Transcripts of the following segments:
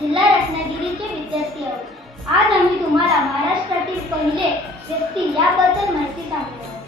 जिल्हा रत्नागिरीचे विद्यार्थी आहोत। आज आम्ही तुम्हाला महाराष्ट्रातील पहिले व्यक्ती याबद्दल माहिती सांगतो आहोत।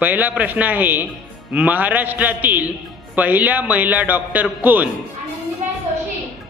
पहिला प्रश्न आहे, महाराष्ट्रातील पहिल्या महिला डॉक्टर कोण? आनंदीबाई जोशी।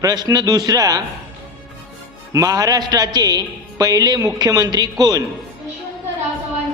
प्रश्न दुसरा, महाराष्ट्राचे पहिले मुख्यमंत्री कोण? यशवंतराव चव्हाण।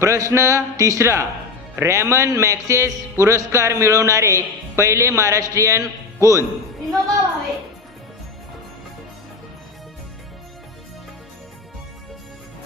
प्रश्न तिसरा, रॅमन मॅग्सेस पुरस्कार मिळवणारे पहिले महाराष्ट्रीयन कोण? विनोबा भावे।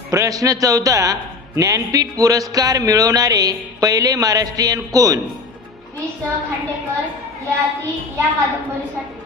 प्रश्न चौथा, ज्ञानपीठ पुरस्कार मिळवणारे पहिले महाराष्ट्रीयन कोण? वि. स. खांडेकर या कादंबरीसाठी।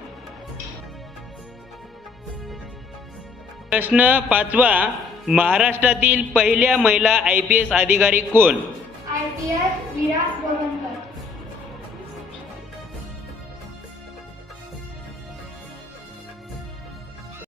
प्रश्न पाचवा, महाराष्ट्रातील पहिल्या महिला IPS अधिकारी कोण? IPS वीरा गोवणकर।